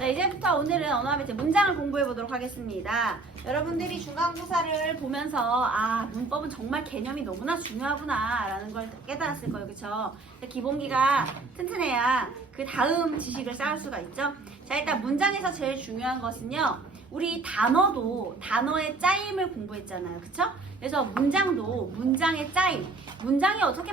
자, 이제부터 오늘은 언어와 매체 문장을 공부해 보도록 하겠습니다. 여러분들이 중간고사를 보면서 문법은 정말 개념이 너무나 중요하구나 라는 걸 깨달았을 거예요. 그쵸? 기본기가 튼튼해야 그 다음 지식을 쌓을 수가 있죠. 자, 일단 문장에서 제일 중요한 것은요, 우리 단어도 단어의 짜임을 공부했잖아요. 그쵸? 그래서 문장도 문장의 짜임, 문장이 어떻게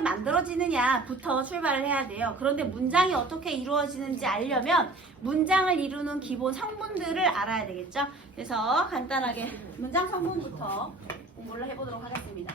만들어지느냐부터 출발을 해야 돼요. 그런데 문장이 어떻게 이루어지는지 알려면 문장을 이루는 기본 성분들을 알아야 되겠죠? 그래서 간단하게 문장 성분부터 공부를 해보도록 하겠습니다.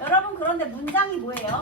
여러분, 그런데 문장이 뭐예요?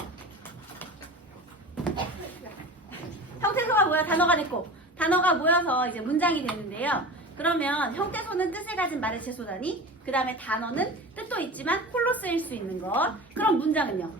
형태소가 뭐야? 단어가 됐고, 단어가 모여서 이제 문장이 되는데요. 그러면 형태소는 뜻을 가진 말의 채소다니, 그 다음에 단어는 뜻도 있지만 홀로 쓰일 수 있는 것. 그럼 문장은요?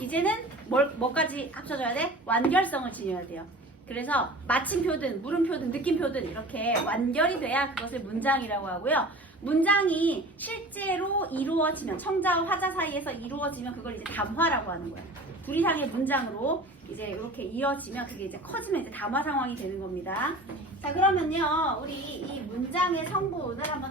이제는 뭐까지 합쳐줘야 돼? 완결성을 지녀야 돼요. 그래서 마침표든 물음표든 느낌표든 이렇게 완결이 돼야 그것을 문장이라고 하고요. 문장이 실제로 이루어지면, 청자와 화자 사이에서 이루어지면 그걸 이제 담화라고 하는 거예요. 둘 이상의 문장으로 이제 이렇게 이어지면 그게 이제 커지면 이제 담화 상황이 되는 겁니다. 자, 그러면요, 우리 이 문장의 성분을 한번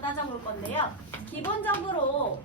따져볼 건데요. 기본적으로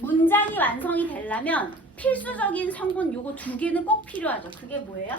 문장이 완성이 되려면 필수적인 성분 요거 두 개는 꼭 필요하죠. 그게 뭐예요?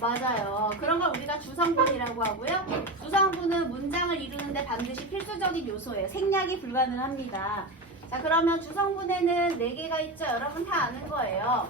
맞아요. 그런 걸 우리가 주성분이라고 하고요. 주성분은 문장을 이루는데 반드시 필수적인 요소예요. 생략이 불가능합니다. 자, 그러면 주성분에는 4개가 있죠. 여러분 다 아는 거예요.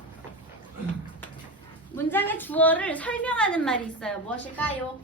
문장의 주어를 설명하는 말이 있어요. 무엇일까요?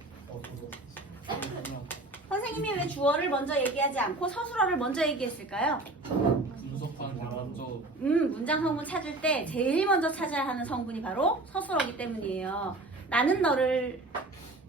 선생님이 왜 주어를 먼저 얘기하지 않고 서술어를 먼저 얘기했을까요? 분석하는 게 먼저. 문장 성분 찾을 때 제일 먼저 찾아야 하는 성분이 바로 서술어이기 때문이에요. 나는 너를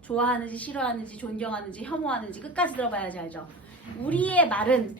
좋아하는지 싫어하는지 존경하는지 혐오하는지 끝까지 들어봐야지 알죠? 우리의 말은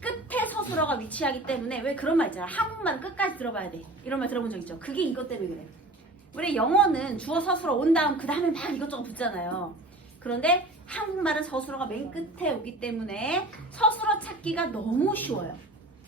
끝에 서술어가 위치하기 때문에 왜 그런 말 있잖아. 한국말 끝까지 들어봐야 돼. 이런 말 들어본 적 있죠? 그게 이것 때문에 그래. 우리 영어는 주어 서술어 온 다음 그 다음에 막 이것저것 붙잖아요. 그런데 한국말은 서술어가 맨 끝에 오기 때문에 서술어 찾기가 너무 쉬워요.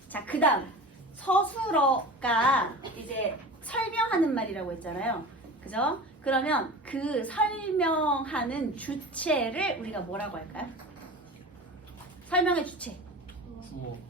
자, 그 다음 서술어가 이제 설명하는 말이라고 했잖아요. 그죠? 그러면 그 설명하는 주체를 우리가 뭐라고 할까요? 설명의 주체.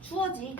주어지.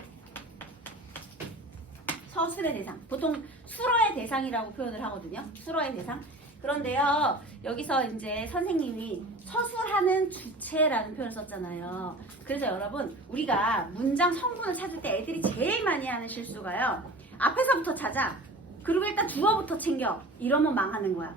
서술의 대상. 보통 수어의 대상이라고 표현을 하거든요. 수어의 대상. 그런데요, 여기서 이제 선생님이 서술하는 주체라는 표현을 썼잖아요. 그래서 여러분, 우리가 문장 성분을 찾을 때 애들이 제일 많이 하는 실수가요, 앞에서부터 찾아. 그리고 일단 주어부터 챙겨. 이러면 망하는 거야.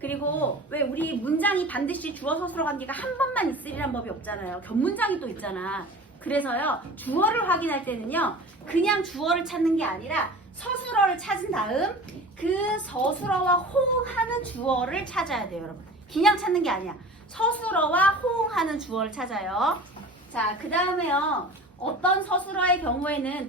그리고 왜 우리 문장이 반드시 주어 서술어 관계가 한 번만 있으리란 법이 없잖아요. 겹문장이 또 있잖아. 그래서요, 주어를 확인할 때는요, 그냥 주어를 찾는 게 아니라 서술어를 찾은 다음 그 서술어와 호응하는 주어를 찾아야 돼요, 여러분. 그냥 찾는 게 아니야. 서술어와 호응하는 주어를 찾아요. 자, 그 다음에요, 어떤 서술어의 경우에는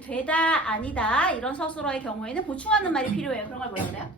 되다, 아니다, 이런 서술어의 경우에는 보충하는 말이 필요해요. 그런 걸 뭐라고 그래요?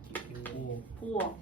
보어.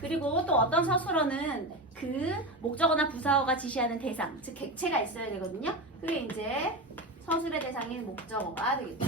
그리고 또 어떤 서술어는 그 목적어나 부사어가 지시하는 대상, 즉 객체가 있어야 되거든요. 그게 이제 서술의 대상인 목적어가 되겠죠.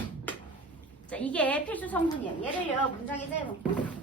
자, 이게 필수 성분이에요. 예를요, 문장에 대놓고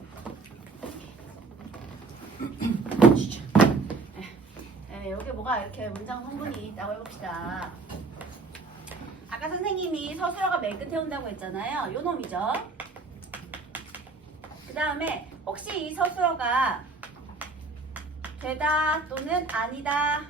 여기 뭐가 이렇게 문장 성분이 있다고 해봅시다. 아까 선생님이 서술어가 맨 끝에 온다고 했잖아요. 요 놈이죠. 그 다음에 혹시 이 서술어가 되다 또는 아니다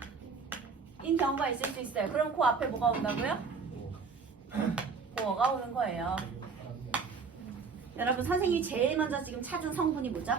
인 경우가 있을 수 있어요. 그럼 그 앞에 뭐가 온다고요? 보어가 오는 거예요. 여러분, 선생님이 제일 먼저 지금 찾은 성분이 뭐죠?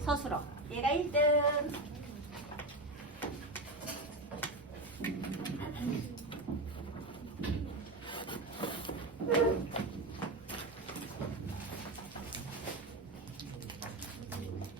서술어. 얘가 1등.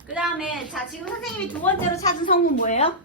그 다음에 자, 지금 선생님이 두 번째로 찾은 성분 뭐예요?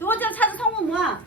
두 번째로 찾은 성분 뭐야?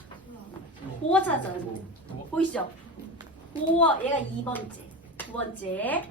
보어 찾았잖아요. 보이시죠? 보어. 얘가 2번째. 두 번째.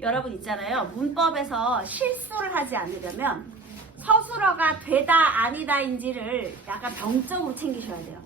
여러분 있잖아요, 문법에서 실수를 하지 않으려면 서술어가 되다 아니다인지를 약간 병적으로 챙기셔야 돼요.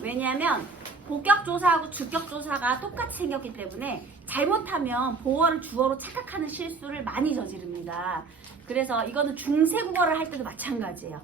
왜냐하면 복격조사하고 주격조사가 똑같이 생겼기 때문에 잘못하면 보어를 주어로 착각하는 실수를 많이 저지릅니다. 그래서 이거는 중세국어를 할 때도 마찬가지예요.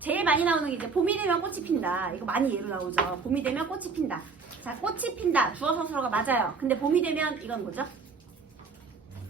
제일 많이 나오는 게 이제 봄이 되면 꽃이 핀다. 이거 많이 예로 나오죠. 봄이 되면 꽃이 핀다. 자, 꽃이 핀다. 주어 서술어가 맞아요. 근데 봄이 되면 이건 뭐죠?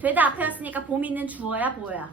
되다 앞에 왔으니까 봄이는 주어야 보어야?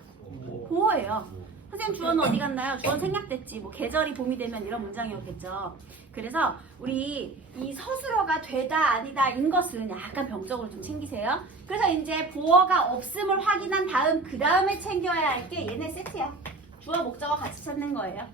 보어예요. 선생님 주어는 어디 갔나요? 주어는 생략됐지. 뭐 계절이 봄이 되면 이런 문장이었겠죠. 그래서 우리 이 서술어가 되다 아니다인 것은 약간 병적으로 좀 챙기세요. 그래서 이제 보어가 없음을 확인한 다음 그 다음에 챙겨야 할 게 얘네 세트야. 주어 목적어 같이 찾는 거예요.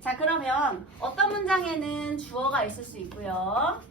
자, 그러면 어떤 문장에는 주어가 있을 수 있고요.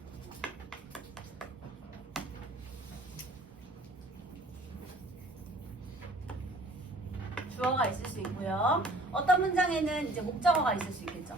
주어가 있을 수 있고요. 어떤 문장에는 이제 목적어가 있을 수 있겠죠.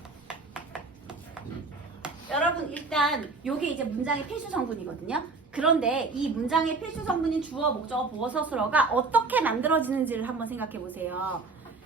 여러분 일단 요게 이제 문장의 필수 성분이거든요. 그런데 이 문장의 필수 성분인 주어, 목적어, 보어, 서술어가 어떻게 만들어지는지를 한번 생각해 보세요.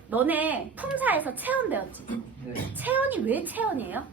너네 품사에서 체언 배웠지? 네. 체언이 왜 체언이에요?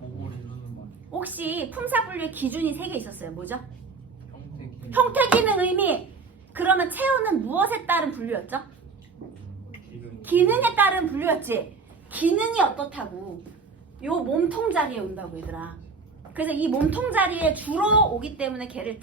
보고를 이루는 말. 혹시 품사 분류의 기준이 3개 있었어요. 뭐죠? 형태. 형태, 기능, 의미. 그러면 체언은 무엇에 따른 분류였죠? 기능에 따른 분류였지. 기능이 어떻다고? 요 몸통 자리에 온다고 얘들아. 그래서 이 몸통 자리에 주로 오기 때문에 걔를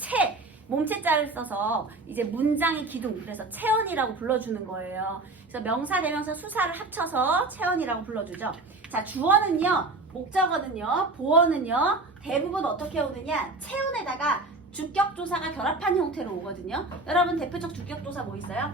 몸체자를 써서 이제 문장의 기둥, 그래서 체언이라고 불러주는 거예요. 그래서 명사, 대명사, 수사를 합쳐서 체언이라고 불러주죠. 자, 주어는요, 목적어는요, 보어는요, 대부분 어떻게 오느냐? 체언에다가 주격조사가 결합한 형태로 오거든요. 여러분 대표적 주격조사 뭐 있어요?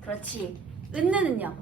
그렇지. 은느는요?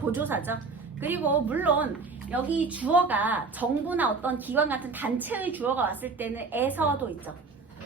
보조사죠. 그리고 물론 여기 주어가 정부나 어떤 기관 같은 단체의 주어가 왔을 때는 에서도 있죠.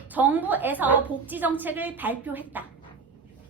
정부에서 복지정책을 발표했다.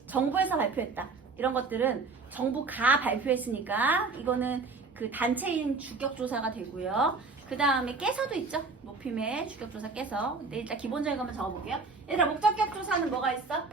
정부에서 발표했다. 이런 것들은 정부가 발표했으니까 이거는 그 단체인 주격조사가 되고요. 그 다음에 깨서도 있죠. 높임의 주격조사 깨서. 근데 일단 기본적인 것만 적어볼게요. 얘들아 목적격조사는 뭐가 있어?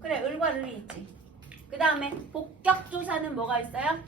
그래, 을과 르이 있지. 그 다음에 복격조사는 뭐가 있어요?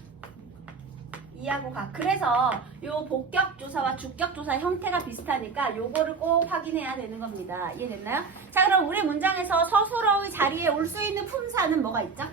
이하고 가. 그래서 요 복격조사와 주격조사 형태가 비슷하니까 요거를 꼭 확인해야 되는 겁니다. 이해됐나요? 자, 그럼 우리 문장에서 서술어의 자리에 올 수 있는 품사는 뭐가 있죠?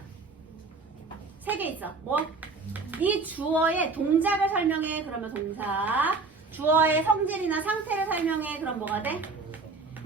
3개 있어. 뭐? 이 주어의 동작을 설명해. 그러면 동사. 주어의 성질이나 상태를 설명해. 그럼 뭐가 돼?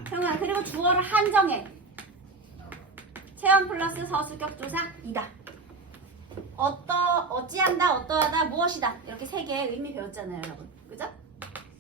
형아, 그리고 주어를 한정해. 체험 플러스 서술격조사 이다. 어찌한다, 어떠하다, 무엇이다. 이렇게 3개의 의미 배웠잖아요, 여러분. 그죠?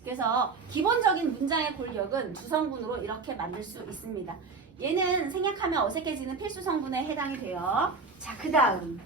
그래서 기본적인 문장의 골격은 두 성분으로 이렇게 만들 수 있습니다. 얘는 생략하면 어색해지는 필수 성분에 해당이 돼요. 자, 그 다음.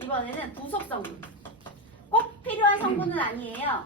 이번에는 부속 성분. 꼭 필요한 성분은 아니에요.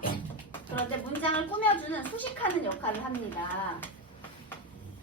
그런데 문장을 꾸며주는 수식하는 역할을 합니다.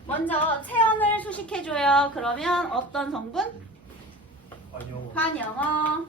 먼저 체언을 수식해줘요. 그러면 어떤 성분? 관영어.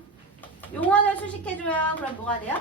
용언을 수식해줘요. 그럼 뭐가 돼요?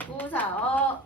부사어.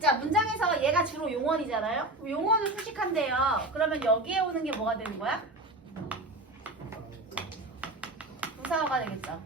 자, 문장에서 얘가 주로 용언이잖아요. 용언을 수식한대요. 그러면 여기에 오는 게 뭐가 되는 거야? 부사어가 되겠죠.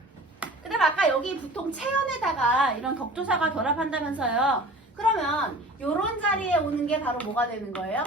근데 아까 여기 보통 체언에다가 이런 격조사가 결합한다면서요. 그러면 요런 자리에 오는 게 바로 뭐가 되는 거예요?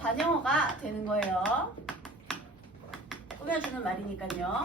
관용어가 되는 거예요. 꾸며주는 말이니까요.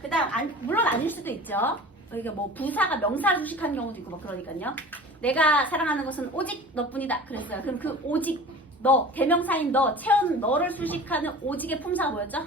그 다음, 물론 아닐 수도 있죠. 그러니까 뭐 부사가 명사를 수식하는 경우도 있고 막 그러니까요. 내가 사랑하는 것은 오직 너뿐이다. 그랬어요. 그럼 그 오직 너, 대명사인 너, 체언 너를 수식하는 오직의 품사가 뭐였죠?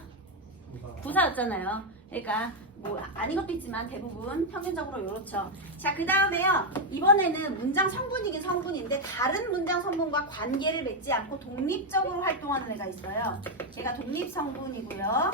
부사였잖아요. 그러니까 뭐 아닌 것도 있지만 대부분 평균적으로 이렇죠. 자, 그 다음에요. 이번에는 문장 성분이긴 성분인데 다른 문장 성분과 관계를 맺지 않고 독립적으로 활동하는 애가 있어요. 얘가 독립 성분이고요.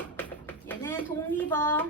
얘는 독립어.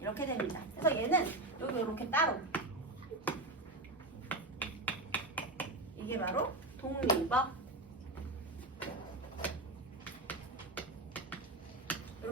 이렇게 됩니다. 그래서 얘는 여기 이렇게 따로. 이게 바로 독립어.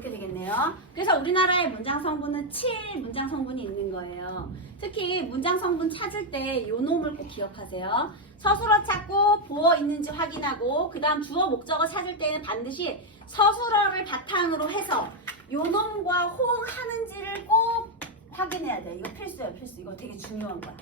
이렇게 되겠네요. 그래서 우리나라의 문장 성분은 7문장 성분이 있는 거예요. 특히 문장 성분 찾을 때 요 놈을 꼭 기억하세요. 서술어 찾고 보어 있는지 확인하고 그 다음 주어 목적어 찾을 때는 반드시 서술어를 바탕으로 해서 요 놈과 호응하는지를 꼭 확인해야 돼. 이거 필수예요, 필수. 이거 되게 중요한 거야.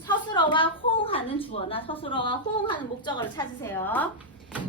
서술어와 호응하는 주어나 서술어와 호응하는 목적어를 찾으세요.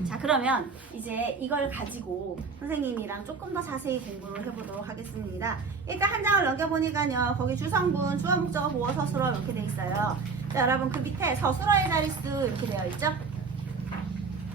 자, 그러면 이제 이걸 가지고 선생님이랑 조금 더 자세히 공부를 해보도록 하겠습니다. 일단 한 장을 넘겨보니까요. 거기 주성분, 주어, 목적어, 보어, 서술어 이렇게 돼 있어요. 자, 여러분 그 밑에 서술어의 자릿수 이렇게 되어 있죠?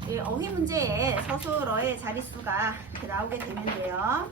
이 어휘 문제에 서술어의 자릿수가 이렇게 나오게 되는데요.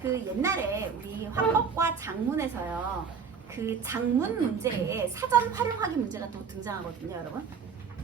그 옛날에 우리 화법과 작문에서요. 그 작문 문제에 사전 활용하기 문제가 또 등장하거든요, 여러분.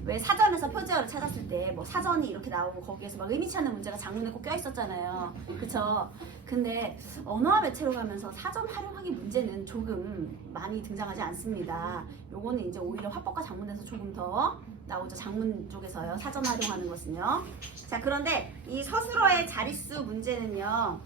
왜 사전에서 표제어를 찾았을 때 뭐 사전이 이렇게 나오고 거기에서 막 의미치 않는 문제가 작문에 꼭 껴있었잖아요. 그쵸? 근데 언어와 매체로 가면서 사전 활용하기 문제는 조금 많이 등장하지 않습니다. 요거는 이제 오히려 화법과 작문에서 조금 더 나오죠. 작문 쪽에서요. 사전 활용하는 것은요. 자, 그런데 이 서술어의 자릿수 문제는요.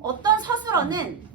어떤 서술어는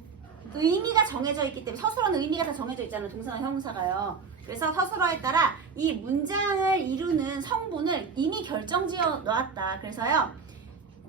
의미가 정해져 있기 때문에 서술어는 의미가 다 정해져 있잖아요. 동사나 형용사가요. 그래서 서술어에 따라 이 문장을 이루는 성분을 이미 결정지어 놓았다. 그래서요.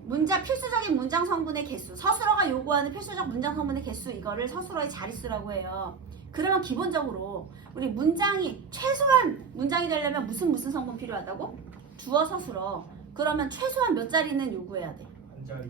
필수적인 문장 성분의 개수, 서술어가 요구하는 필수적 문장 성분의 개수, 이거를 서술어의 자릿수라고 해요. 그러면 기본적으로 우리 문장이 최소한 문장이 되려면 무슨 성분 필요하다고? 주어, 서술어. 그러면 최소한 몇 자리는 요구해야 돼?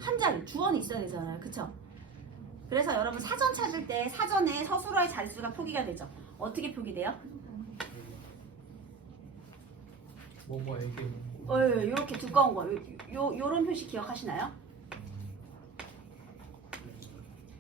한 자리. 주어는 있어야 되잖아요. 그쵸? 그래서 여러분 사전 찾을 때 사전에 서술어의 자릿수가 표기가 되죠. 어떻게 표기돼요? 뭐에게 요렇게 두꺼운 거. 요런 표시 기억하시나요?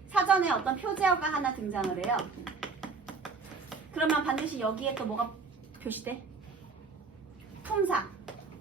사전에 어떤 표제어가 하나 등장을 해요. 그러면 반드시 여기에 또 뭐가 표시돼? 품사.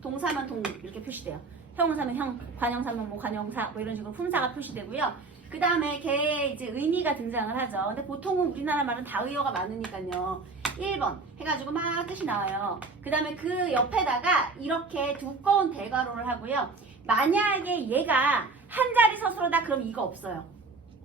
동사면 동 이렇게 표시돼요. 형용사면 형, 관형사면 뭐 관형사 뭐 이런 식으로 품사가 표시되고요. 그 다음에 걔의 이제 의미가 등장을 하죠. 근데 보통은 우리나라 말은 다의어가 많으니까요. 1번 해가지고 막 뜻이 나와요. 그 다음에 그 옆에다가 이렇게 두꺼운 대괄호를 하고요. 만약에 얘가 한 자리 서술어다 그럼 이거 없어요.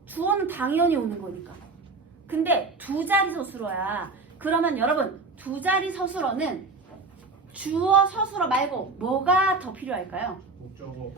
주어는 당연히 오는 거니까. 근데 두 자리 서술어야. 그러면 여러분 두 자리 서술어는 주어 서술어 말고 뭐가 더 필요할까요?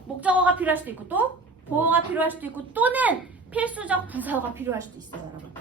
목적어가 필요할 수도 있고 또 보어가 필요할 수도 있고 또는 필수적 부사어가 필요할 수도 있어요, 여러분.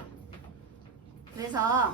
그래서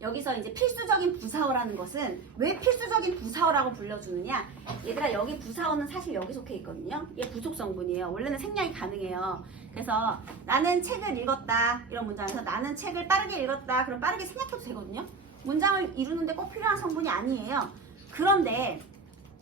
여기서 이제 필수적인 부사어라는 것은 왜 필수적인 부사어라고 불려주느냐? 얘들아 여기 부사어는 사실 여기 속해 있거든요. 얘 부속 성분이에요. 원래는 생략이 가능해요. 그래서 나는 책을 읽었다 이런 문장에서 나는 책을 빠르게 읽었다 그럼 빠르게 생략해도 되거든요. 문장을 이루는데 꼭 필요한 성분이 아니에요. 그런데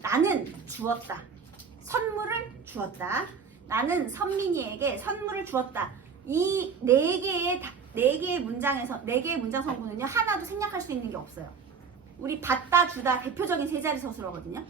나는 주었다. 선물을 주었다. 나는 선민이에게 선물을 주었다. 이 네 개의 문장에서 네 개의 문장 성분은요 하나도 생략할 수 있는 게 없어요. 우리 받다 주다 대표적인 세 자리 서술어거든요.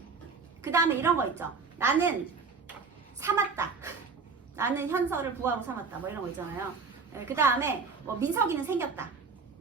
그 다음에 이런 거 있죠. 나는 삼았다. 나는 현서를 부하로 삼았다. 뭐 이런 거 있잖아요. 그 다음에 뭐 민석이는 생겼다.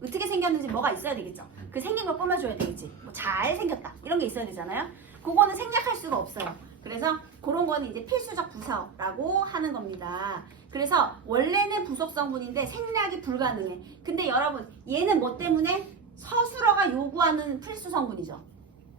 어떻게 생겼는지 뭐가 있어야 되겠죠. 그 생긴 걸 꾸며줘야 되겠지. 뭐 잘 생겼다. 이런 게 있어야 되잖아요. 그거는 생략할 수가 없어요. 그래서 그런 거는 이제 필수적 부사어라고 하는 겁니다. 그래서 원래는 부속 성분인데 생략이 불가능해. 근데 여러분 얘는 뭐 때문에? 서술어가 요구하는 필수 성분이죠.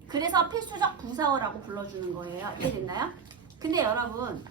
그래서 필수적 부사어라고 불러주는 거예요. 이해됐나요? 근데 여러분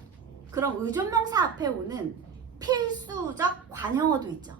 그럼 의존명사 앞에 오는 필수적 관형어도 있죠.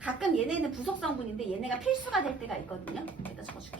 가끔 얘네는 부속 성분인데 얘네가 필수가 될 때가 있거든요. 여기다 적어줄게.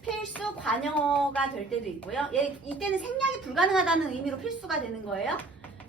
필수 관형어가 될 때도 있고요. 이때는 생략이 불가능하다는 의미로 필수가 되는 거예요.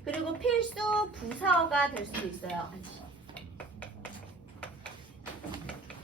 그리고 필수 부사어가 될 수도 있어요.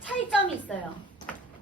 차이점이 있어요.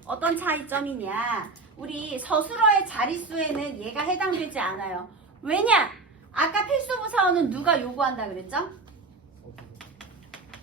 어떤 차이점이냐? 우리 서술어의 자릿수에는 얘가 해당되지 않아요. 왜냐? 아까 필수 부사어는 누가 요구한다 그랬죠?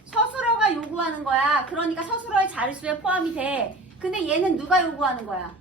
서술어가 요구하는 거야. 그러니까 서술어의 자릿수에 포함이 돼. 근데 얘는 누가 요구하는 거야?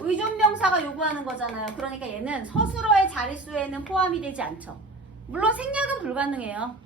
의존명사가 요구하는 거잖아요. 그러니까 얘는 서술어의 자릿수에는 포함이 되지 않죠. 물론 생략은 불가능해요.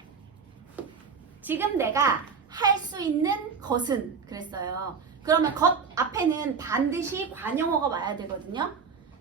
지금 내가 할 수 있는 것은 그랬어요. 그러면 것 앞에는 반드시 관형어가 와야 되거든요.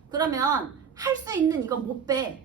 그러면 할 수 있는 이거 못 빼.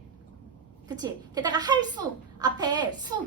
그치? 게다가 할 수 앞에 수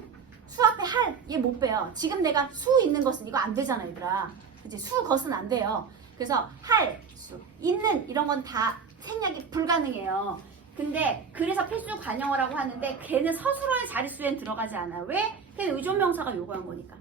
앞에 할 얘 못 빼요. 지금 내가 수 있는 것은 이거 안 되잖아 얘들아. 그치? 수 것은 안 돼요. 그래서 할 수 있는 이런 건 다 생략이 불가능해요. 근데 그래서 필수 관용어라고 하는데 걔는 서술어의 자릿수엔 들어가지 않아요. 왜? 걔는 의존명사가 요구한 거니까.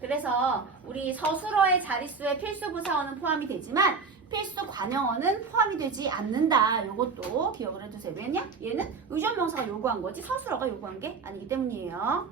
그래서 우리 서술어의 자릿수에 필수 부사어는 포함이 되지만 필수 관용어는 포함이 되지 않는다. 요것도 기억을 해두세요. 왜냐? 얘는 의존명사가 요구한 거지 서술어가 요구한 게 아니기 때문이에요.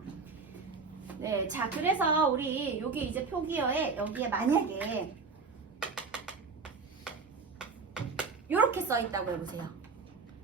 네, 자 그래서 우리 여기 이제 표기어에 여기에 만약에 요렇게 써 있다고 해보세요.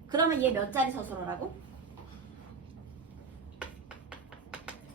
그러면 얘 몇 자리 서술어라고?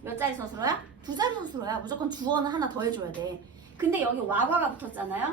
몇 자리 서술어야? 2자리 서술어야. 무조건 주어는 하나 더 해줘야 돼. 근데 여기 와과가 붙었잖아요.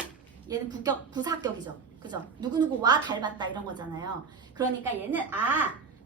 얘는 부사격이죠. 그죠? 누구누구 와 닮았다 이런 거잖아요. 그러니까 얘는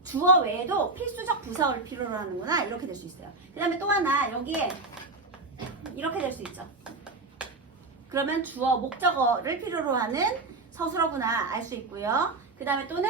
주어 외에도 필수적 부사어를 필요로 하는구나. 이렇게 될 수 있어요. 그 다음에 또 하나 여기에 이렇게 될 수 있죠. 그러면 주어 목적어를 필요로 하는 서술어구나 알 수 있고요. 그 다음에 또는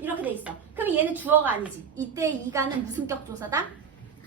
이렇게 돼 있어. 그럼 얘는 주어가 아니지. 이때 이가는 무슨 격조사다?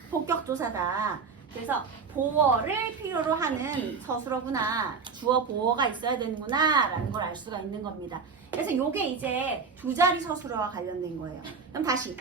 복격조사다. 그래서 보어를 필요로 하는 서술어구나. 주어 보어가 있어야 되는구나 라는 걸 알 수가 있는 겁니다. 그래서 요게 이제 2자리 서술어와 관련된 거예요. 그럼 다시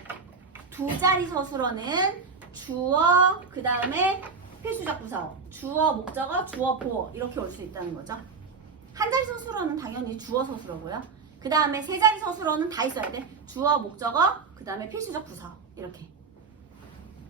2자리 서술어는 주어 그 다음에 필수적 부사어 주어 목적어 주어 보어 이렇게 올 수 있다는 거죠. 1자리 서술어는 당연히 주어 서술어고요. 그 다음에 3자리 서술어는 다 있어야 돼. 주어 목적어 그 다음에 필수적 부사어 이렇게.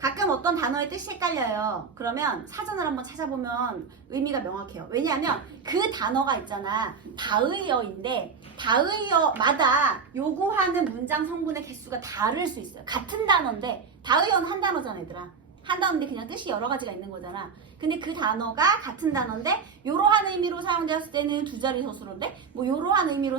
가끔 어떤 단어의 뜻이 헷갈려요. 그러면 사전을 한번 찾아보면 의미가 명확해요. 왜냐하면 그 단어가 있잖아. 다의어인데 다의어마다 요구하는 문장 성분의 개수가 다를 수 있어요. 같은 단어인데 다의어는 한 단어잖아 얘들아. 한 단어인데 그냥 뜻이 여러 가지가 있는 거잖아. 근데 그 단어가 같은 단어인데 요러한 의미로 사용되었을 때는 2자리 서술어인데 뭐 요러한 의미로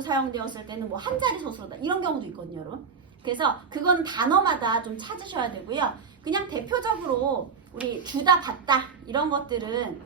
사용되었을 때는 뭐 1자리 서술어다. 이런 경우도 있거든요 여러분. 그래서 그거는 단어마다 좀 찾으셔야 되고요. 그냥 대표적으로 우리 주다 받다 이런 것들은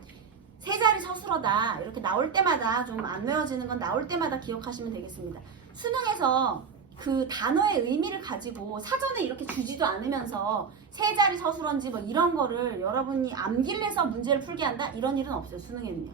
3자리 서술어다 이렇게 나올 때마다 좀 안 외워지는 건 나올 때마다 기억하시면 되겠습니다. 수능에서 그 단어의 의미를 가지고 사전에 이렇게 주지도 않으면서 3자리 서술어인지 뭐 이런 거를 여러분이 암기를 해서 문제를 풀게 한다? 이런 일은 없어요. 수능에는요.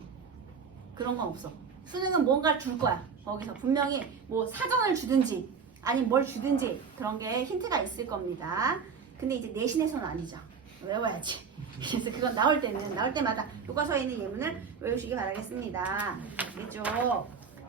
그런 건 없어. 수능은 뭔가를 줄 거야. 거기서 분명히 뭐 사전을 주든지 아니면 뭘 주든지 그런 게 힌트가 있을 겁니다. 근데 이제 내신에서는 아니죠. 외워야지. 그래서 그건 나올 때마다 교과서에 있는 예문을 외우시기 바라겠습니다. 알겠죠?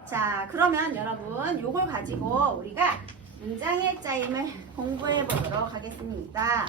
자, 그러면 여러분 요걸 가지고 우리가 문장의 짜임을 공부해 보도록 하겠습니다.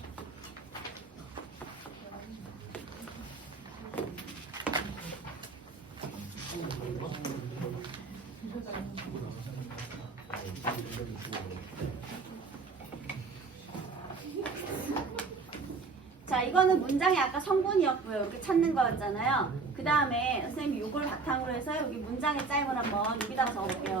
자, 이거는 문장의 아까 성분이었고요. 이렇게 찾는 거였잖아요. 그 다음에 선생님이 이걸 바탕으로 해서 여기 문장의 짜임을 한번 여기다가 적어볼게요.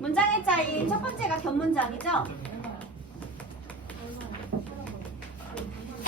문장의 짜임 첫 번째가 겹문장이죠?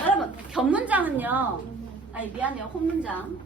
여러분, 겹문장은요. 아니, 미안해요. 혼문장.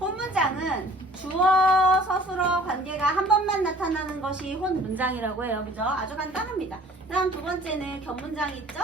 혼문장은 주어, 서술어 관계가 한 번만 나타나는 것이 혼문장이라고 해요. 그죠? 아주 간단합니다. 다음 두 번째는 겹문장이 있죠?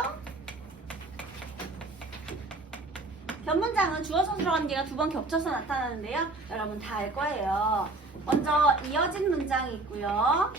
겹문장은 주어, 서술어 관계가 2번 겹쳐서 나타나는데요. 여러분 다 알 거예요. 먼저 이어진 문장이 있고요.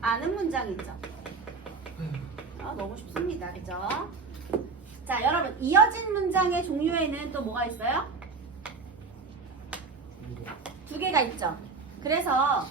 아는 문장이 있죠. 너무 쉽습니다. 그죠? 자, 여러분 이어진 문장의 종류에는 또 뭐가 있어요? 2개가 있죠. 그래서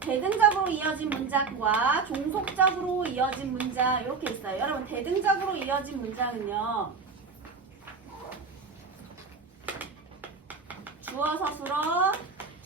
대등적으로 이어진 문장과 종속적으로 이어진 문장 이렇게 있어요. 여러분 대등적으로 이어진 문장은요. 주어 서술어,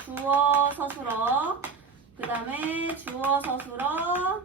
주어 서술어, 그 다음에 주어 서술어,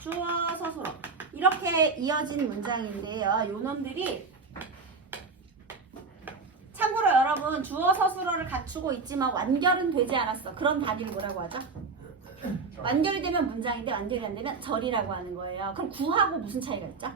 주어 서술어 이렇게 이어진 문장인데요. 요놈들이 참고로 여러분 주어 서술어를 갖추고 있지만 완결은 되지 않았어. 그런 단위를 뭐라고 하죠? 완결이 되면 문장인데 완결이 안 되면 절이라고 하는 거예요. 그럼 구하고 무슨 차이가 있죠?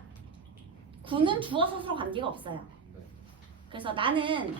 구는 주어 서술어 관계가 없어요. 그래서 나는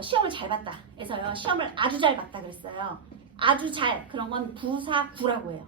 시험을 잘 봤다. 그래서요 시험을 아주 잘 봤다 그랬어요. 아주 잘 그런 건 부사 구라고 해요.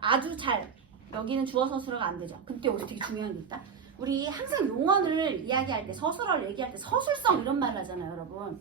아주 잘 여기는 주어 서술어가 안 되죠. 근데 여기서 되게 중요한 게 있다. 우리 항상 용어를 이야기할 때 서술어를 얘기할 때 서술성 이런 말 하잖아요, 여러분.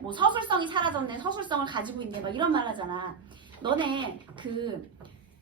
뭐 서술성이 사라졌네, 서술성을 가지고 있네, 막 이런 말 하잖아. 너네 그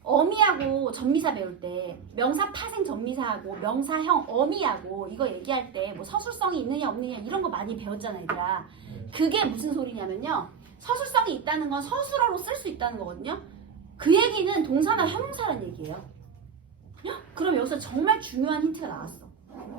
어미하고 전미사 배울 때 명사 파생 전미사하고 명사형 어미하고 이거 얘기할 때 뭐 서술성이 있느냐 없느냐 이런 거 많이 배웠잖아, 얘들아. 그게 무슨 소리냐면요. 서술성이 있다는 건 서술어로 쓸 수 있다는 거거든요. 그 얘기는 동사나 형용사라는 얘기예요. 그럼 여기서 정말 중요한 힌트가 나왔어.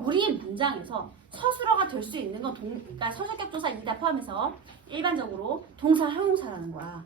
우리 문장에서 서술어가 될 수 있는 건 그러니까 서술격 조사 이다 포함해서 일반적으로 동사 형용사라는 거야.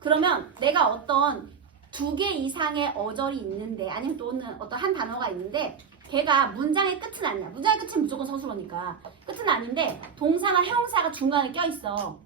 그러면 내가 어떤 2개 이상의 어절이 있는데 아니면 또는 어떤 한 단어가 있는데 걔가 문장의 끝은 아니야. 문장의 끝은 무조건 서술어니까 끝은 아닌데 동사나 형용사가 중간에 껴있어.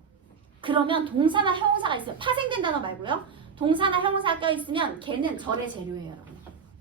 그러면 동사나 형용사가 있으면 파생된 단어 말고요. 동사나 형용사가 껴있으면 걔는 절의 재료예요.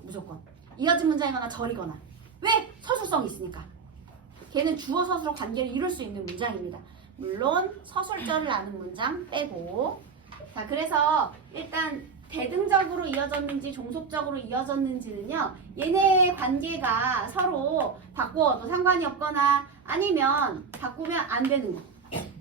무조건. 이어진 문장이거나 절이거나. 왜? 서술성이 있으니까. 걔는 주어 서술어 관계를 이룰 수 있는 문장입니다. 물론 서술절을 아는 문장 빼고. 자, 그래서 일단 대등적으로 이어졌는지 종속적으로 이어졌는지는요. 얘네의 관계가 서로 바꾸어도 상관이 없거나 아니면 바꾸면 안 되는 거.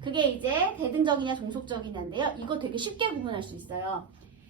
그게 이제 대등적이냐 종속적이냐인데요. 이거 되게 쉽게 구분할 수 있어요.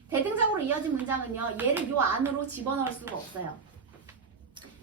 대등적으로 이어진 문장은요. 얘를 요 안으로 집어넣을 수가 없어요.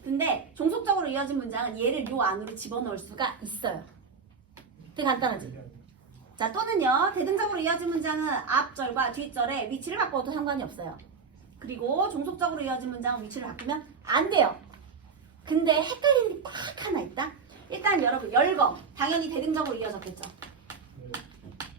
근데 종속적으로 이어진 문장은 얘를 요 안으로 집어넣을 수가 있어요. 되게 간단하지? 자, 또는요. 대등적으로 이어진 문장은 앞절과 뒷절의 위치를 바꿔도 상관이 없어요. 그리고 종속적으로 이어진 문장은 위치를 바꾸면 안 돼요. 근데 헷갈리는 게 딱 하나 있다. 일단 여러분 열거 당연히 대등적으로 이어졌겠죠.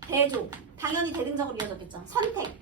대조 당연히 대등적으로 이어졌겠죠. 선택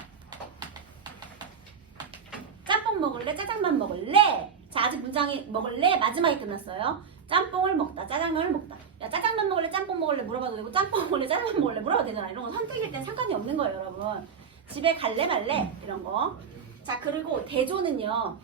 짬뽕 먹을래? 짜장면 먹을래? 자, 아직 문장이 먹을래? 마지막에 끝났어요. 짬뽕을 먹다, 짜장면을 먹다. 야, 짜장면 먹을래? 짬뽕 먹을래? 물어봐도 되고 짬뽕 먹을래? 짜장면 먹을래? 물어봐도 되잖아. 이런 건 선택일 땐 상관이 없는 거예요, 여러분. 집에 갈래 말래? 이런 거. 자, 그리고 대조는요.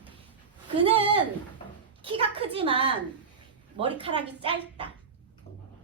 그는 키가 크지만 머리카락이 짧다.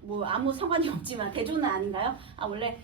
뭐 아무 상관이 없지만 대조는 아닌가요? 아, 원래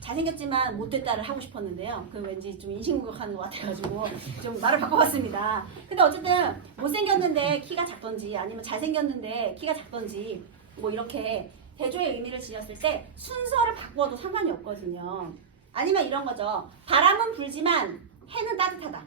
잘생겼지만 못됐다를 하고 싶었는데요. 그 왠지 좀 인신공격하는 것 같아가지고 좀 말을 바꿔봤습니다. 근데 어쨌든 못생겼는데 키가 작던지 아니면 잘생겼는데 키가 작던지 뭐 이렇게 대조의 의미를 지녔을 때 순서를 바꿔도 상관이 없거든요. 아니면 이런 거죠. 바람은 불지만 해는 따뜻하다.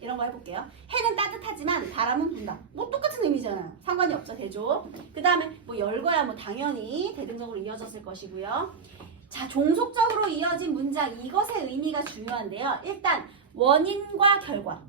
이런 거 해볼게요. 해는 따뜻하지만 바람은 분다. 뭐 똑같은 의미잖아요. 상관이 없죠, 대조. 그 다음에 뭐 열거야 뭐 당연히 대등적으로 이어졌을 것이고요. 자, 종속적으로 이어진 문장 이것의 의미가 중요한데요. 일단 원인과 결과,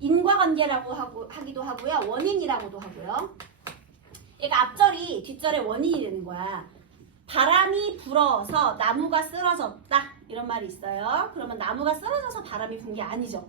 인과관계라고 하기도 하고요. 원인이라고도 하고요. 얘가 앞절이 뒷절의 원인이 되는 거야. 바람이 불어서 나무가 쓰러졌다 이런 말이 있어요. 그러면 나무가 쓰러져서 바람이 분 게 아니죠.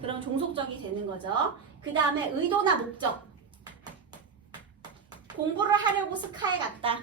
그럼 종속적이 되는 거죠. 그 다음에 의도나 목적. 공부를 하려고 스카에 갔다.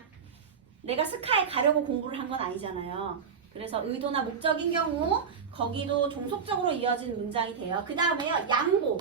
내가 스카에 가려고 공부를 한 건 아니잖아요. 그래서 의도나 목적인 경우 거기도 종속적으로 이어진 문장이 돼요. 그 다음에요. 양보.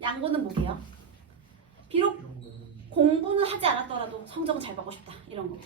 양보는 뭐게요? 비록 공부는 하지 않았더라도 성적은 잘 받고 싶다. 이런 거.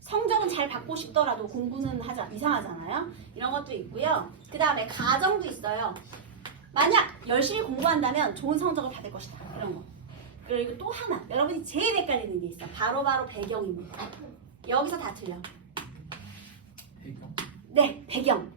성적은 잘 받고 싶더라도 공부는 이상하잖아요. 이런 것도 있고요. 그 다음에 가정도 있어요. 만약 열심히 공부한다면 좋은 성적을 받을 것이다. 이런 거. 그리고 또 하나. 여러분이 제일 헷갈리는 게 있어. 바로 배경입니다. 여기서 다 틀려. 배경? 네, 배경.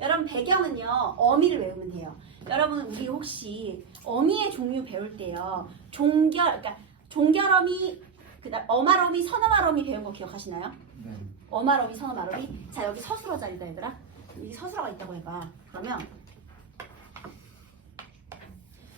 여러분 배경은요. 어미를 외우면 돼요. 여러분 우리 혹시 어미의 종류 배울 때요. 그러니까 종결어미, 그다음 어말어미, 선어말어미 배운 거 기억하시나요? 네. 어말어미, 선어말어미. 자, 여기 서술어 자리다 얘들아. 여기 서술어가 있다고 해봐. 그러면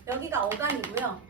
여기가 어감이고요.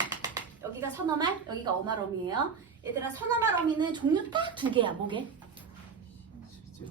여기가 선어말, 여기가 어말어미예요. 얘들아 선어말어미는 종류 딱 2개야. 뭐게?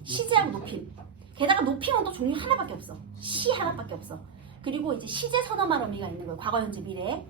시제하고 높임. 게다가 높임은 또 종류 하나밖에 없어. 시 하나밖에 없어. 그리고 이제 시제 선어말어미가 있는 거예요. 과거, 현재, 미래.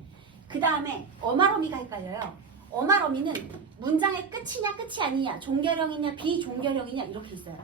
그 다음에 어말어미가 헷갈려요. 어말어미는 문장의 끝이냐 끝이 아니냐, 종결형이냐 비종결형이냐 이렇게 있어요.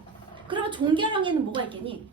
그러면 종결형에는 뭐가 있겠니?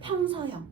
평서형,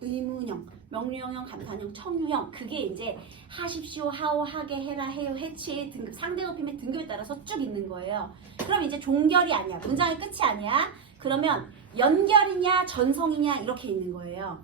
의문형, 명령형, 감탄형, 청유형. 그게 이제 하십시오, 하오, 하게, 해라, 해요, 해치 등급, 상대 높임의 등급에 따라서 쭉 있는 거예요. 그럼 이제 종결이 아니야. 문장의 끝이 아니야. 그러면 연결이냐 전성이냐 이렇게 있는 거예요.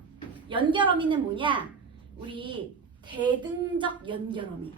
연결어미는 뭐냐? 우리 대등적 연결어미,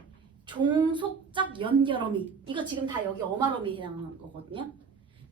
종속적 연결어미. 이거 지금 다 여기 어말어미에 해당하는 거거든요.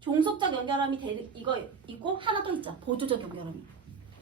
종속적 연결어미 이거 있고 하나 또 있죠. 보조적 연결어미.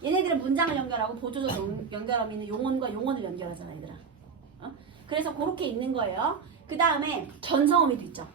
얘네들은 문장을 연결하고 보조적 연결어미는 용언과 용언을 연결하잖아, 얘들아. 그래서 그렇게 있는 거예요. 그 다음에 전성어미도 있죠.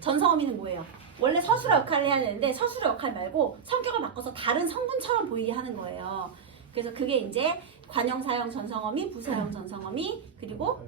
전성어미는 뭐예요? 원래 서술어 역할을 해야 되는데 서술어 역할 말고 성격을 바꿔서 다른 성분처럼 보이게 하는 거예요. 그래서 그게 이제 관형사형 전성어미, 부사형 전성어미, 그리고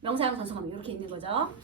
명사형 전성어미 이렇게 있는 거죠.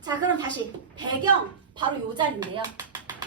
자, 그럼 다시 배경 바로 요 자리인데요.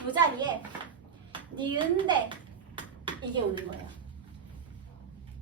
요 자리에 니은데 이게 오는 거예요.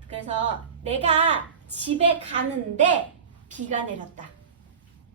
그래서 내가 집에 가는데 비가 내렸다.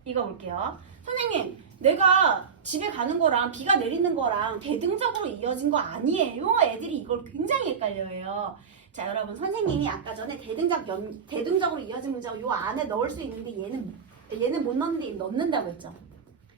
이거 볼게요. 선생님, 내가 집에 가는 거랑 비가 내리는 거랑 대등적으로 이어진 거 아니에요? 애들이 이걸 굉장히 헷갈려해요. 자, 여러분, 선생님이 아까 전에 대등적으로 이어진 문장을 요 안에 넣을 수 있는데 얘는 못 넣는데 넣는다고 했죠.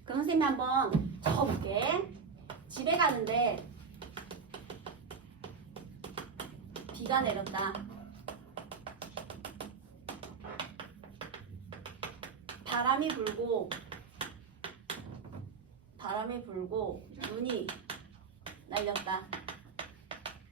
그럼 선생님이 한번 적어볼게. 집에 가는데 비가 내렸다. 바람이 불고 눈이 날렸다.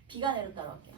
비가 내렸다고 할게요.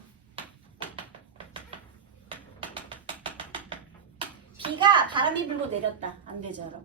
비가 바람이 불고 내렸다. 안 되죠, 여러분.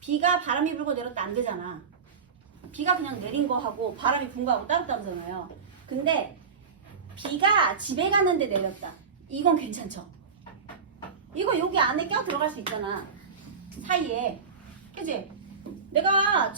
비가 바람이 불고 내렸다. 안 되잖아. 비가 그냥 내린 거하고 바람이 분 거하고 따로따로잖아요. 근데 비가 집에 가는데 내렸다. 이건 괜찮죠? 이거 여기 안에 껴 들어갈 수 있잖아. 사이에. 그치? 내가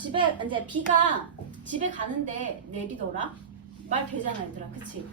비가 집에 가는데 내리더라? 말 되잖아, 얘들아. 그치?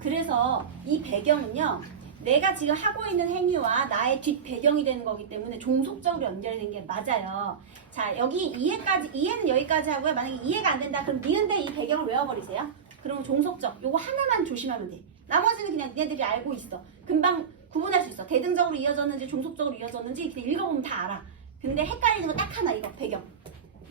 그래서 이 배경은요, 내가 지금 하고 있는 행위와 나의 뒷 배경이 되는 거기 때문에 종속적으로 연결된 게 맞아요. 자, 여기 이해는 여기까지 하고요. 만약에 이해가 안 된다, 그럼 니은데 이 배경을 외워버리세요. 그러면 종속적, 요거 하나만 조심하면 돼. 나머지는 그냥 니네들이 알고 있어. 금방 구분할 수 있어. 대등적으로 이어졌는지 종속적으로 이어졌는지 그냥 읽어보면 다 알아. 근데 헷갈리는 거 딱 하나, 이거 배경.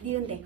니은데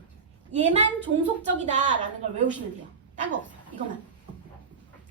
얘만 종속적이다라는 걸 외우시면 돼요. 딴 거 없어. 이거만.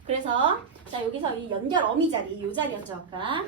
그래서 자, 여기서 이 연결어미 자리, 요 자리였죠 아까.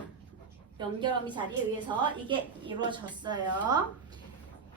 연결어미 자리에 의해서 이게 이루어졌어요.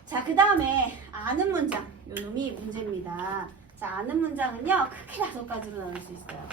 자, 그 다음에 아는 문장, 요 놈이 문제입니다. 자, 아는 문장은요 크게 5가지로 나눌 수 있어요.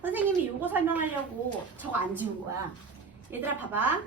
선생님이 요거 설명하려고 저거 안 지운 거야. 얘들아 봐봐.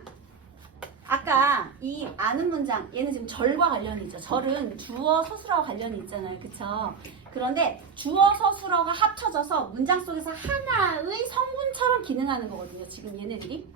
아까 이 아는 문장, 얘는 지금 절과 관련이 있죠. 절은 주어 서술어와 관련이 있잖아요. 그쵸? 그런데 주어 서술어가 합쳐져서 문장 속에서 하나의 성분처럼 기능하는 거거든요. 지금 얘네들이.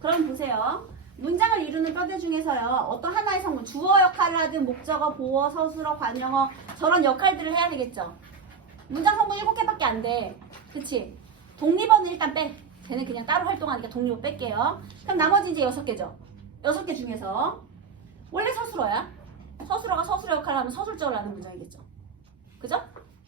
그럼 보세요. 문장을 이루는 뼈대 중에서요. 어떤 하나의 성분, 주어 역할을 하든 목적어, 보어, 서술어, 관용어 저런 역할들을 해야 되겠죠. 문장 성분 7개밖에 안 돼. 그치? 독립어는 일단 빼. 걔는 그냥 따로 활동하니까 독립어 뺄게요. 그럼 나머지 이제 6개죠. 6개 중에서 원래 서술어야. 서술어가 서술어 역할을 하면 서술적으로 하는 문장이겠죠. 그죠?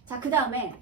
자, 그 다음에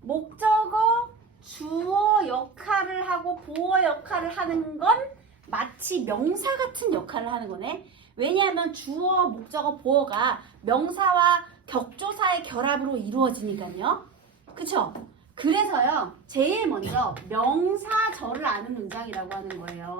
목적어, 주어 역할을 하고 보어 역할을 하는 건 마치 명사 같은 역할을 하는 거네. 왜냐하면 주어, 목적어, 보어가 명사와 격조사의 결합으로 이루어지니까요. 그쵸? 그래서요, 제일 먼저 명사절을 아는 문장이라고 하는 거예요.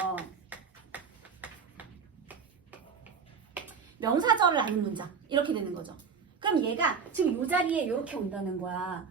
명사절을 아는 문장. 이렇게 되는 거죠. 그럼 얘가 지금 이 자리에 이렇게 온다는 거야.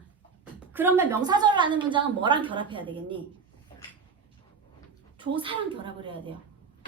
그러면 명사절을 아는 문장은 뭐랑 결합해야 되겠니? 조사랑 결합을 해야 돼요.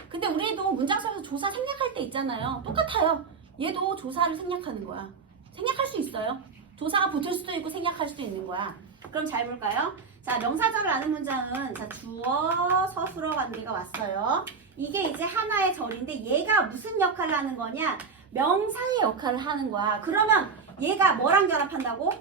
근데 우리도 문장 속에서 조사 생략할 때 있잖아요. 똑같아요. 얘도 조사를 생략하는 거야. 생략할 수 있어요. 조사가 붙을 수도 있고 생략할 수도 있는 거야. 그럼 잘 볼까요? 자, 명사절을 아는 문장은 자, 주어, 서술어 관계가 왔어요. 이게 이제 하나의 절인데 얘가 무슨 역할을 하는 거냐? 명사의 역할을 하는 거야. 그러면 얘가 뭐랑 결합한다고?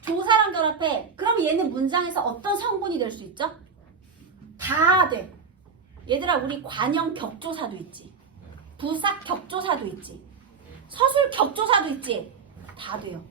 조사랑 결합해. 그럼 얘는 문장에서 어떤 성분이 될 수 있죠? 다 돼. 얘들아, 우리 관형 격조사도 있지. 부사 격조사도 있지. 서술 격조사도 있지. 다 돼요.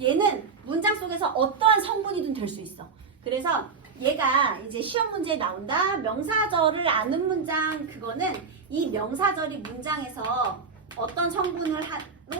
얘는 문장 속에서 어떠한 성분이든 될 수 있어. 그래서 얘가 이제 시험 문제에 나온다. 명사절을 아는 문장 그거는 이 명사절이 문장에서 어떤 성분으로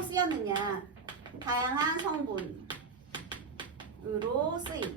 쓰였느냐. 다양한 성분으로 쓰임.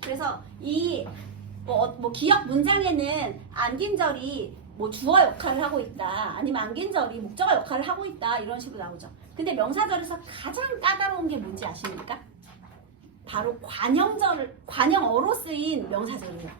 그래서 이 기억 문장에는 안긴절이 뭐 주어 역할을 하고 있다. 아니면 안긴절이 목적어 역할을 하고 있다. 이런 식으로 나오죠. 근데 명사절에서 가장 까다로운 게 뭔지 아십니까? 바로 관형어로 쓰인 명사절이에요.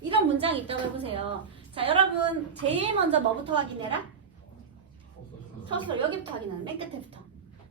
이런 문장이 있다고 해보세요. 자, 여러분 제일 먼저 뭐부터 확인해라? 서술. 여기부터 확인하는 맨 끝에부터.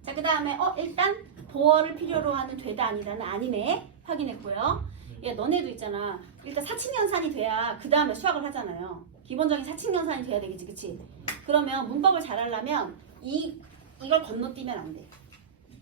자, 그 다음에 일단 보어를 필요로 하는 되다 아니다는 아니네 확인했고요. 야, 너네도 있잖아. 일단 사칙연산이 돼야 그 다음에 수학을 하잖아요. 기본적인 사칙연산이 돼야 되겠지, 그치? 그러면 문법을 잘하려면 이걸 건너뛰면 안 돼.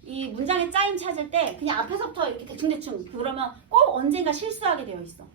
이 문장의 짜임 찾을 때 그냥 앞에서부터 이렇게 대충대충 그러면 꼭 언젠가 실수하게 되어 있어.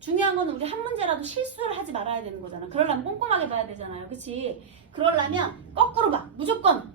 중요한 건 우리 한 문제라도 실수를 하지 말아야 되는 거잖아. 그러려면 꼼꼼하게 봐야 되잖아요. 그치? 그러려면 거꾸로 봐. 무조건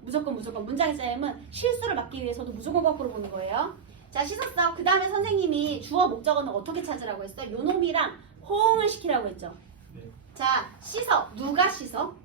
문장의 짜임은 실수를 막기 위해서도 무조건 거꾸로 보는 거예요. 자, 씻었어. 그 다음에 선생님이 주어 목적어는 어떻게 찾으라고 했어? 요놈이랑 호응을 시키라고 했죠. 네. 자, 씻어. 누가 씻어?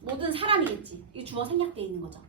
모든 사람이겠지. 이 주어 생략되어 있는 거죠.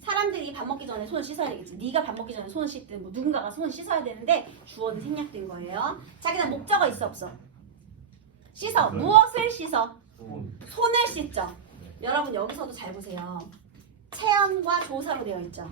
사람들이 밥 먹기 전에 손을 씻어야 되겠지. 네가 밥 먹기 전에 손을 씻든 뭐 누군가가 손을 씻어야 되는데 주어는 생략된 거예요. 자, 그다음 목적어 있어 없어? 씻어. 무엇을 씻어? 손을 씻죠. 여러분 여기서도 잘 보세요. 체언과 조사로 되어 있죠.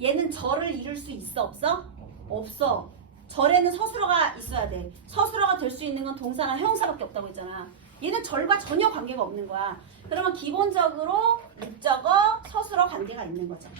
얘는 절을 이룰 수 있어 없어? 없어. 절에는 서술어가 있어야 돼. 서술어가 될 수 있는 건 동사나 형용사밖에 없다고 했잖아. 얘는 절과 전혀 관계가 없는 거야. 그러면 기본적으로 목적어, 서술어 관계가 있는 거죠.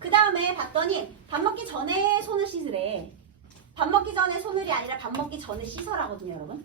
그 다음에 봤더니 밥 먹기 전에 손을 씻으래. 밥 먹기 전에 손을이 아니라 밥 먹기 전에 씻어라거든요, 여러분.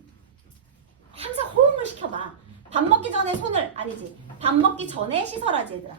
항상 호응을 시켜봐. 밥 먹기 전에 손을 아니지. 밥 먹기 전에 씻어라지, 얘들아.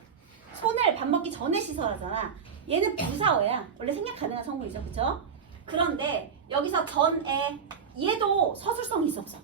손을 밥 먹기 전에 씻어라잖아. 얘는 부사어야. 원래 생략 가능한 성분이죠, 그쵸? 그런데 여기서 전에 얘도 서술성이 있어 없어?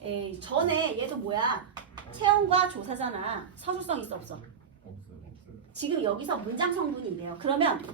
에이, 전에 얘도 뭐야? 체언과 조사잖아. 서술성 있어 없어? 지금 여기서 문장 성분이 이래요. 그러면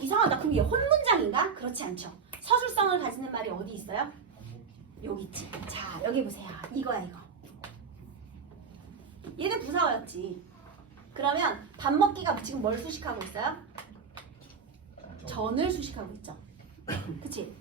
이상하다. 그럼 얘 혼문장인가? 그렇지 않죠. 서술성을 가지는 말이 어디 있어요? 여기 있지. 자, 여기 보세요. 이거야, 이거. 얘는 부사어였지. 그러면 밥 먹기가 지금 뭘 수식하고 있어요? 전을 수식하고 있죠. 그치?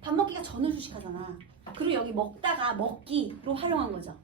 밥 먹기가 전을 수식하잖아. 그리고 여기 먹다가 먹기로 활용한 거죠.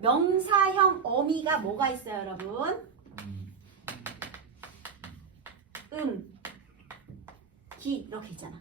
명사형 어미가 뭐가 있어요, 여러분? 기 이렇게 있잖아.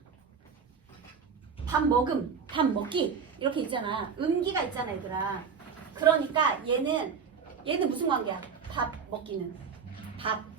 밥 먹음, 밥 먹기 이렇게 있잖아. 음기가 있잖아, 얘들아. 그러니까 얘는 무슨 관계야? 밥 먹기는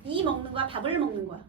이 먹는 거야, 밥을 먹는 거야.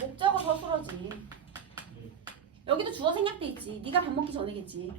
목적어 서술어지. 여기도 주어 생략돼 있지. 네가 밥 먹기 전에겠지.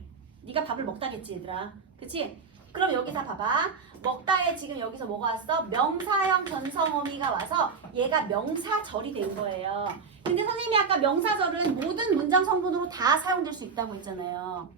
네가 밥을 먹다겠지, 얘들아. 그치? 그럼 여기서 봐봐. 먹다에 지금 여기서 뭐가 왔어? 명사형 전성어미가 와서 얘가 명사절이 된 거예요. 근데 선생님이 아까 명사절은 모든 문장 성분으로 다 사용될 수 있다고 했잖아요.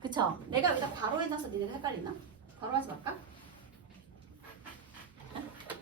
그쵸? 내가 여기다 괄호 해놔서 니네가 헷갈리나? 괄호 하지 말까?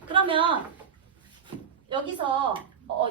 그러면 여기서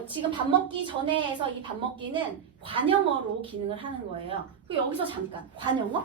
지금 밥 먹기 전에에서 이 밥 먹기는 관형어로 기능을 하는 거예요. 그 여기서 잠깐 관형어?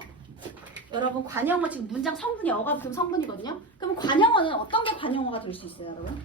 여러분 관형어 지금 문장 성분이 어가 붙으면 성분이거든요. 그럼 관형어는 어떤 게 관형어가 될 수 있어요, 여러분?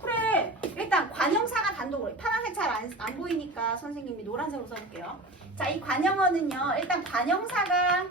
그래, 일단 관형사가 단독으로 파란색 잘 안 보이니까 선생님이 노란색으로 써볼게요. 자, 이 관형어는요, 일단 관형사가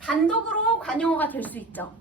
단독으로 관형어가 될 수 있죠.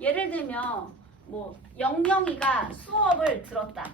예를 들면 뭐 영영이가 수업을 들었다.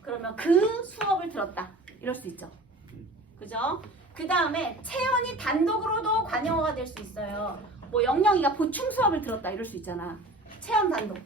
그러면 그 수업을 들었다. 이럴 수 있죠. 그죠? 그 다음에 채연이 단독으로도 관형어가 될 수 있어요. 뭐 영영이가 보충 수업을 들었다. 이럴 수 있잖아. 채연 단독.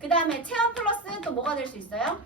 그 다음에 채연 플러스 또 뭐가 될 수 있어요?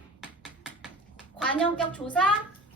관형격 조사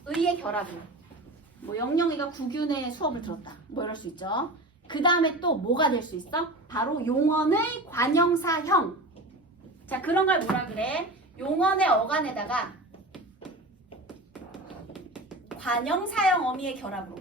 의의 결합으로. 뭐 영영이가 구균의 수업을 들었다. 뭐 이럴 수 있죠. 그 다음에 또 뭐가 될 수 있어? 바로 용언의 관형사형. 자, 그런 걸 뭐라 그래? 용언의 어간에다가 관형사형 어미의 결합으로.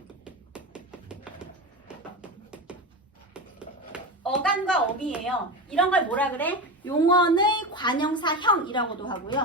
어간과 어미예요. 이런 걸 뭐라 그래? 용언의 관형사형이라고도 하고요.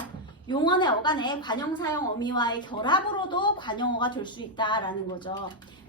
용언의 어간에 관형사형 어미와의 결합으로도 관형어가 될 수 있다라는 거죠.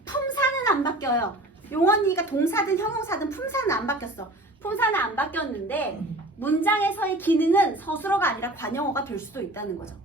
품사는 안 바뀌어요. 용언이가 동사든 형용사든 품사는 안 바뀌었어. 품사는 안 바뀌었는데 문장에서의 기능은 서술어가 아니라 관형어가 될 수도 있다는 거죠.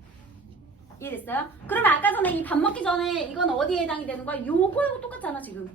이해됐어요? 그러면 아까 전에 이 밥 먹기 전에 이건 어디에 해당이 되는 거야? 요거하고 똑같잖아 지금.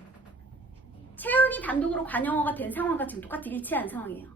채연이 단독으로 관형어가 된 상황과 지금 똑같이 일치하는 상황이에요.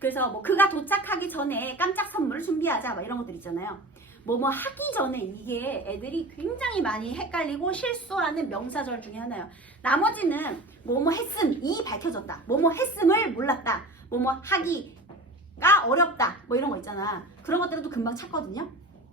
그래서 뭐 그가 도착하기 전에 깜짝 선물을 준비하자 막 이런 것들 있잖아요. 뭐뭐 하기 전에 이게 애들이 굉장히 많이 헷갈리고 실수하는 명사절 중에 하나예요. 나머지는 뭐뭐 했음이 밝혀졌다. 뭐뭐 했음을 몰랐다. 뭐뭐 하기가 어렵다. 뭐 이런 거 있잖아. 그런 것들은 또 금방 찾거든요.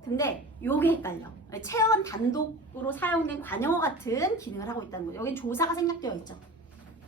근데 요게 헷갈려. 채연 단독으로 사용된 관형어 같은 기능을 하고 있다는 거죠. 여기 조사가 생략되어 있죠.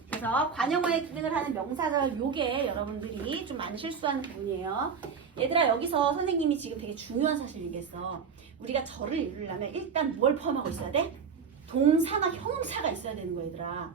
그래서 관형어의 기능을 하는 명사절 요게 여러분들이 좀 많이 실수하는 부분이에요. 얘들아 여기서 선생님이 지금 되게 중요한 사실 얘기했어. 우리가 절을 이루려면 일단 뭘 포함하고 있어야 돼? 동사나 형용사가 있어야 되는 거야 얘들아.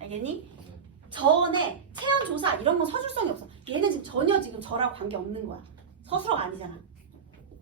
알겠니? 전에 채연 조사 이런 건 서술성이 없어. 얘는 지금 전혀 지금 절하고 관계없는 거야. 서술어가 아니잖아.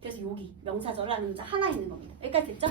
그래서 여기 명사절이라는 문자 하나 있는 겁니다. 여기까지 됐죠?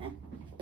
네?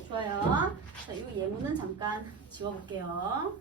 좋아요. 자, 이 예문은 잠깐 지워볼게요.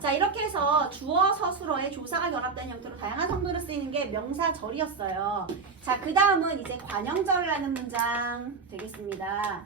자, 이렇게 해서 주어 서술어에 조사가 결합된 형태로 다양한 성분으로 쓰이는 게 명사절이었어요. 자, 그 다음은 이제 관형절이라는 문장 되겠습니다.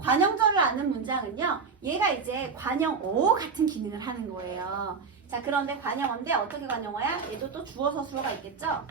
관형절이라는 문장은요, 얘가 이제 관형어 같은 기능을 하는 거예요. 자, 그런데 관형어인데 어떻게 관형어야? 얘도 또 주어 서술어가 있겠죠?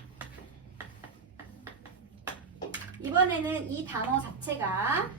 이번에는 이 단어 자체가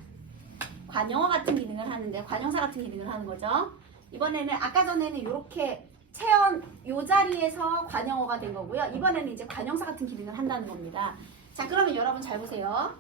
관형어 같은 기능을 하는데 관형사 같은 기능을 하는 거죠. 이번에는 아까 전에는 이렇게 채연 요 자리에서 관형어가 된 거고요. 이번에는 이제 관형사 같은 기능을 한다는 겁니다. 자, 그러면 여러분 잘 보세요.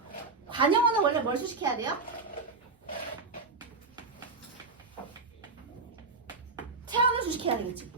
관형어는 원래 뭘 수식해야 돼요? 채연을 수식해야 되겠지.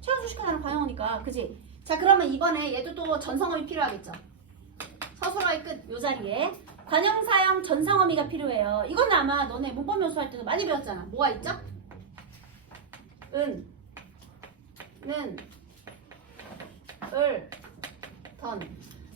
채연 수식하는 관형어니까, 그지? 자, 그러면 이번에 얘도 또 전성어미 필요하겠죠. 서술어의 끝 요 자리에 관형사형 전성어미가 필요해요. 이건 아마 너네 문법 연수할 때도 많이 배웠잖아. 뭐가 있죠? 은, 는, 을, 던.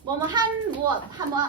뭐뭐 한 무엇,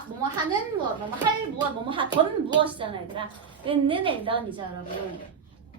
뭐뭐 하는 무엇, 뭐뭐 할 무엇, 뭐뭐 하던 무엇이잖아, 얘들아. 은, 는, 을, 던이죠, 여러분.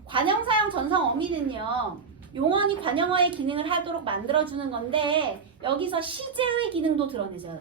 관형사형 전성어미는요, 용언이 관형어의 기능을 하도록 만들어주는 건데, 여기서 시제의 기능도 드러내죠.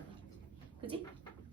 그지?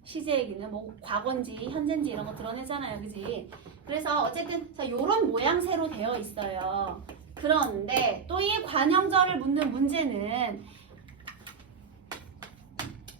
시제의 기능, 뭐, 과거인지, 현재인지 이런 거 드러내잖아요. 그지? 그래서 어쨌든, 요런 모양새로 되어 있어요. 그런데 또 이 관형절을 묻는 문제는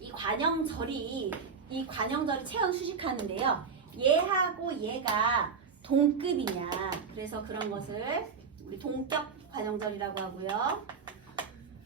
이 관형절이 채연 수식하는데요. 얘하고 얘가 동급이냐. 그래서 그런 것을 우리 동격 관형절이라고 하고요.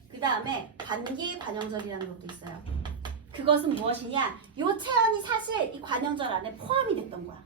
그 다음에 관계 관형절이라는 것도 있어요. 그것은 무엇이냐? 요 채연이 사실 이 관형절 안에 포함이 됐던 거야.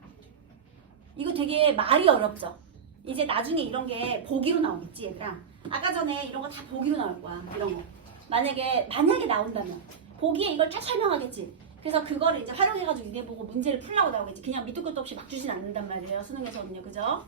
이거 되게 말이 어렵죠? 이제 나중에 이런 게 보기로 나오겠지, 얘들아. 아까 전에 이런 거 다 보기로 나올 거야, 이런 거. 만약에 나온다면 보기에 이걸 쫙 설명하겠지. 그래서 그거를 이제 활용해가지고 이게 보고 문제를 풀라고 나오겠지. 그냥 밑도 끝도 없이 막 주진 않는단 말이에요, 수능에서는요, 그죠?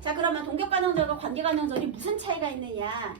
자, 그러면 동격관형절과 관계관형절이 무슨 차이가 있느냐?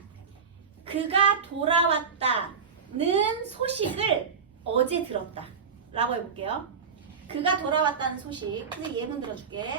그가 돌아왔다는 소식을 어제 들었다 라고 해볼게요. 그가 돌아왔다는 소식. 근데 예문 들어줄게.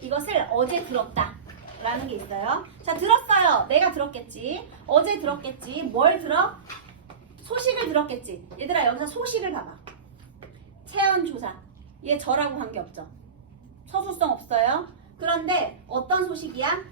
이것을 어제 들었다 라는 게 있어요. 자, 들었어요. 내가 들었겠지. 어제 들었겠지. 뭘 들어? 소식을 들었겠지. 얘들아, 여기서 소식을 봐봐. 채연 조사. 얘 저라고 관계없죠. 서술성 없어요. 그런데 어떤 소식이야?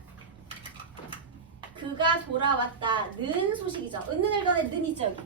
그가 돌아왔다는 소식이죠. 은는 일간에 는 있죠, 여기.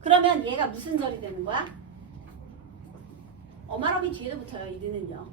그러면 얘가 무슨 절이 되는 거야? 어마러비 뒤에도 붙어요, 이 는은요.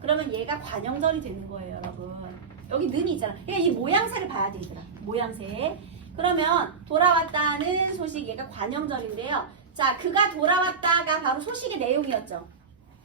그러면 얘가 관형절이 되는 거예요, 여러분. 여기 는이 있잖아. 그러니까 이 모양새를 봐야 돼, 얘들아. 모양새. 그러면 돌아왔다는 소식, 얘가 관형절인데요. 자, 그가 돌아왔다가 바로 소식의 내용이었죠.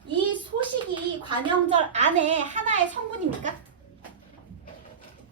이 소식이 관형절 안에 하나의 성분입니까?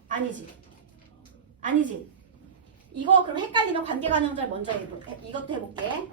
아니지. 아니지. 이거 그럼 헷갈리면 관계관형절 먼저 이것도 해볼게.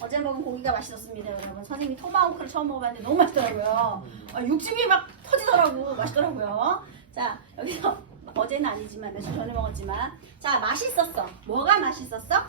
어제 먹은 고기가 맛있었습니다, 여러분. 선생님이 토마호크를 처음 먹어봤는데 너무 맛있더라고요. 육즙이 막 터지더라고. 맛있더라고요. 자, 여기서 어제는 아니지만 며칠 전에 먹었지만, 자, 맛있었어. 뭐가 맛있었어?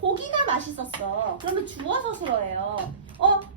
고기가 맛있었어. 그러면 주어 서술어예요.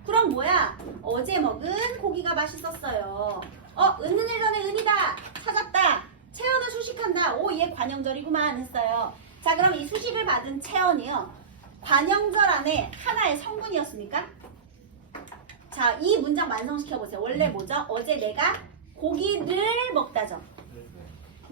그럼 뭐야? 어제 먹은 고기가 맛있었어요. 은는 일 전에 은이다. 찾았다. 채연을 수식한다. 오, 얘 관형절이구만 했어요. 자, 그럼 이 수식을 받은 채연이요. 관형절 안에 하나의 성분이었습니까? 자, 이 문장 완성시켜보세요. 원래 뭐죠? 어제 내가 고기를 먹다죠.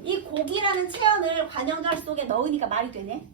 이 고기라는 체언을 관형절 속에 넣으니까 말이 되네.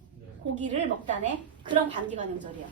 고기를 먹다네. 그런 관계관형절이야.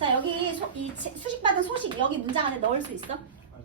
자, 여기 이 수식받은 소식 여기 문장 안에 넣을 수 있어?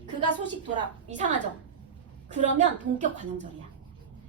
그가 소식 이상하죠? 그러면 동격 관형절이야.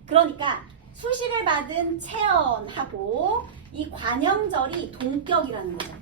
그러니까 수식을 받은 체언하고 이 관형절이 동격이라는 거죠.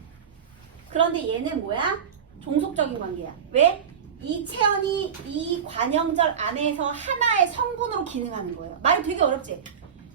그런데 얘는 뭐야? 종속적인 관계야. 왜? 이 체언이 이 관형절 안에서 하나의 성분으로 기능하는 거예요. 말이 되게 어렵지?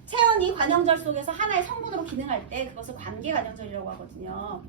체언이 관형절 속에서 하나의 성분으로 기능할 때 그것을 관계관형절이라고 하거든요.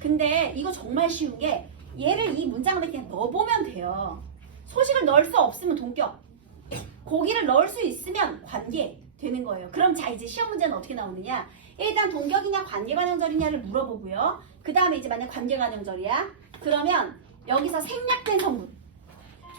근데 이거 정말 쉬운 게 얘를 이 문장 안에 그냥 넣어보면 돼요. 소식을 넣을 수 없으면 동격, 고기를 넣을 수 있으면 관계 되는 거예요. 그럼 자, 이제 시험 문제는 어떻게 나오느냐? 일단 동격이냐 관계관형절이냐를 물어보고요. 그 다음에 이제 만약 관계관형절이야. 그러면 여기서 생략된 성분.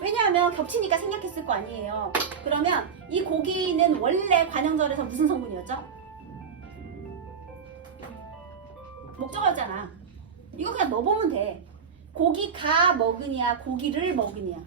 왜냐하면 겹치니까 생략했을 거 아니에요. 그러면 이 고기는 원래 관형절에서 무슨 성분이었죠? 목적어였잖아. 이거 그냥 넣어보면 돼. 고기가 먹으냐 고기를 먹으냐.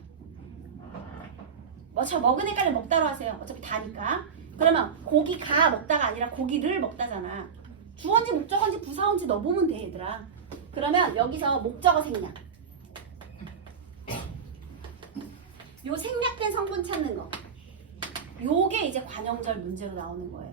저 먹은 헷갈려 먹다로 하세요. 어차피 다니까. 그러면 고기가 먹다가 아니라 고기를 먹다잖아. 주어인지 목적어인지 부사어인지 넣어보면 돼, 얘들아. 그러면 여기서 목적어 생략. 요 생략된 성분 찾는 거. 요게 이제 관형절 문제로 나오는 거예요.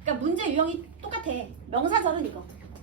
그러니까 문제 유형이 똑같아. 명사절은 이거,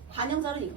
관형절은 이거.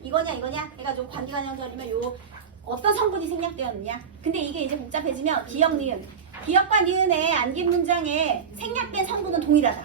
이거냐 이거냐 해가지고 관계관형절이면 요 어떤 성분이 생략되었느냐. 근데 이게 이제 복잡해지면 기역, 니은. 기역과 니은의 안긴 문장에 생략된 성분은 동일하다.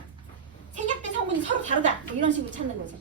생략된 성분이 서로 다르다. 이런 식으로 찾는 거지.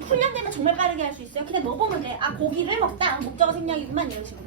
훈련되면 정말 빠르게 할 수 있어요. 그냥 넣어보면 돼. 아, 고기를 먹다. 목적어 생략이구만. 이런 식으로.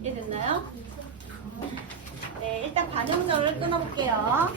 이해됐나요? 네, 일단 관형절을 끊어볼게요.